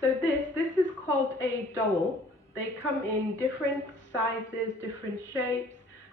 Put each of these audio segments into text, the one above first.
So this is called a dowel. They come in different sizes, different shapes,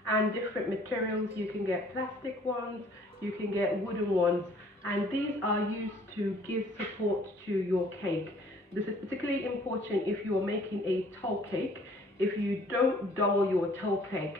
and different materials. You can get plastic ones, you can get wooden ones, and these are used to give support to your cake. This is particularly important if you are making a tall cake. If you don't dowel your tall cake,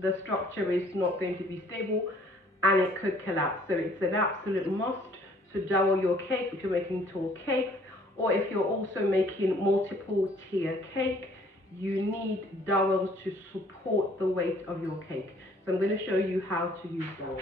the structure is not going to be stable and it could collapse. So it's an absolute must to dowel your cake if you're making tall cakes, or if you're also making multiple tier cake, you need dowels to support the weight of your cake. So I'm going to show you how to use dowels.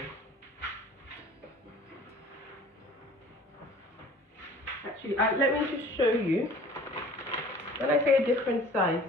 Actually, let me just show you. When I say a different size,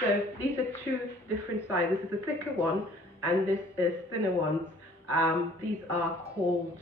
so these are two different sizes. This is a thicker one and this is thinner ones. These are called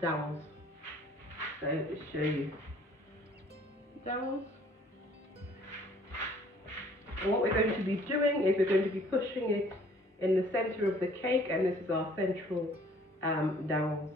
dowels. So I'll just show you. Dowels. And what we're going to be doing is we're going to be pushing it in the center of the cake, and this is our central dowels.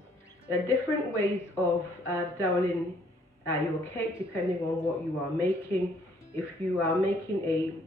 There are different ways of doweling your cake depending on what you are making. If you are making a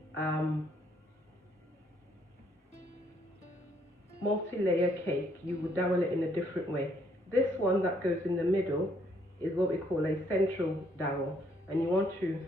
multi-layer cake, you will dowel it in a different way. This one that goes in the middle is what we call a central dowel, and you want to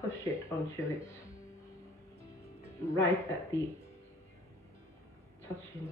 push it until it's right at the touching.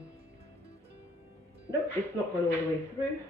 Nope, it's not gone all the way through.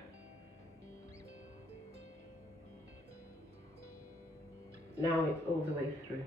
Now it's all the way through.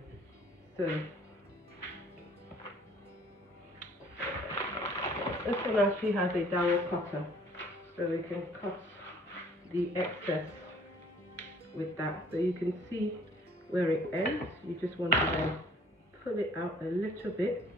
So this one actually has a dowel cutter, so we can cut the excess with that. So you can see where it ends. You just want to then pull it out a little bit.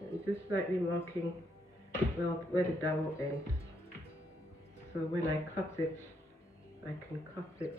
And just slightly marking well where the dowel ends. So when I cut it, I can cut it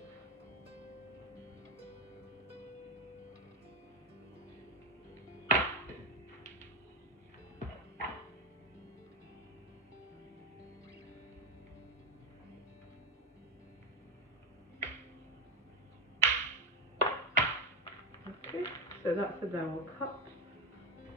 okay, so that's the dowel cut.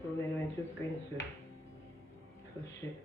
And then we're just going to push it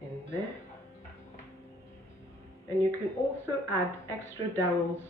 in there. And you can also add extra dowels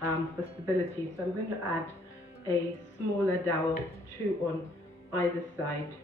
for stability. So I'm going to add a smaller dowel, 2 on either side,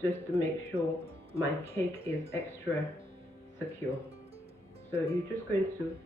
just to make sure my cake is extra secure. So you're just going to,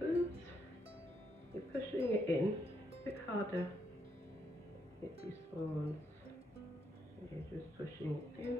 you're pushing it in a bit harder. It responds. You're just pushing it in.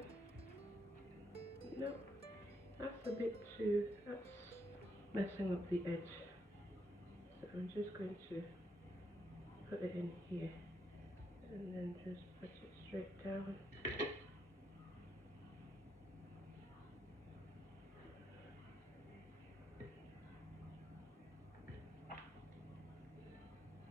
No, that's a bit too, that's messing up the edge. So I'm just going to put it in here and then just put it straight down.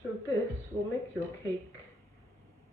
So this will make your cake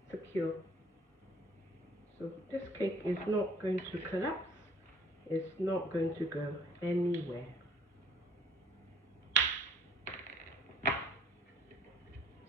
secure. So this cake is not going to collapse, it's not going to go anywhere.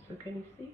So can you see?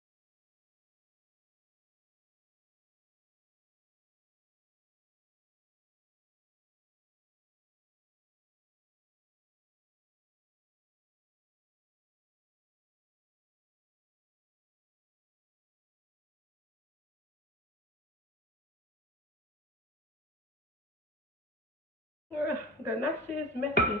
Yeah. Ganache is messy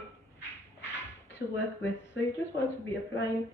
to work with, so you just want to be applying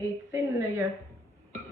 a thin layer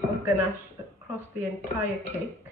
of ganache across the entire cake.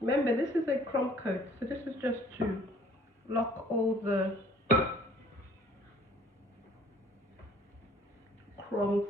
Remember, this is a crumb coat, so this is just to lock all the crumbs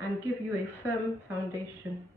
and give you a firm foundation.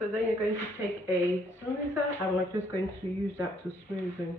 So then you're going to take a smoother, and we're just going to use that to smoothen.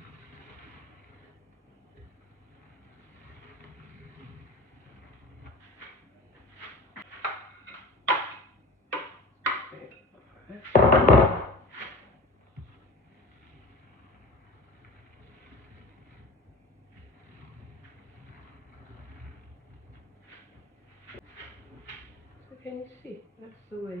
So can you see? That's the way.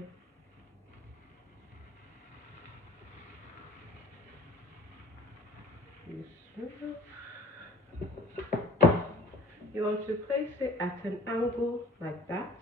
You smooth. You want to place it at an angle like that,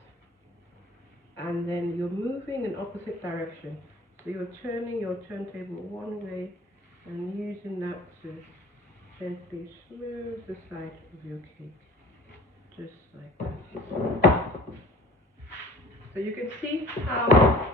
and then you're moving in opposite direction. So you're turning your turntable one way and using that to gently smooth the side of your cake, just like that. So you can see how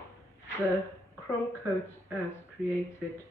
the crumb coat has created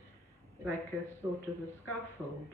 like a sort of a scaffold.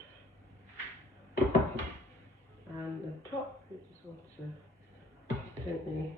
And the top, you just want to gently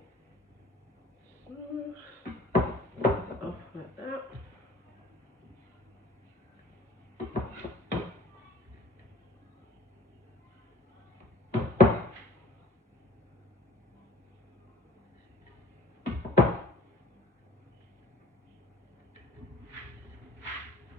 smooth off like that.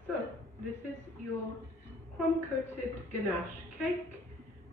So this is your crumb coated ganache cake,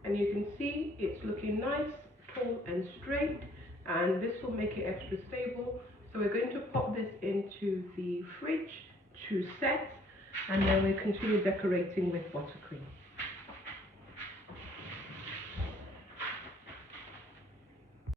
and you can see it's looking nice, tall and straight, and this will make it extra stable. So we're going to pop this into the fridge to set, and then we'll continue decorating with buttercream.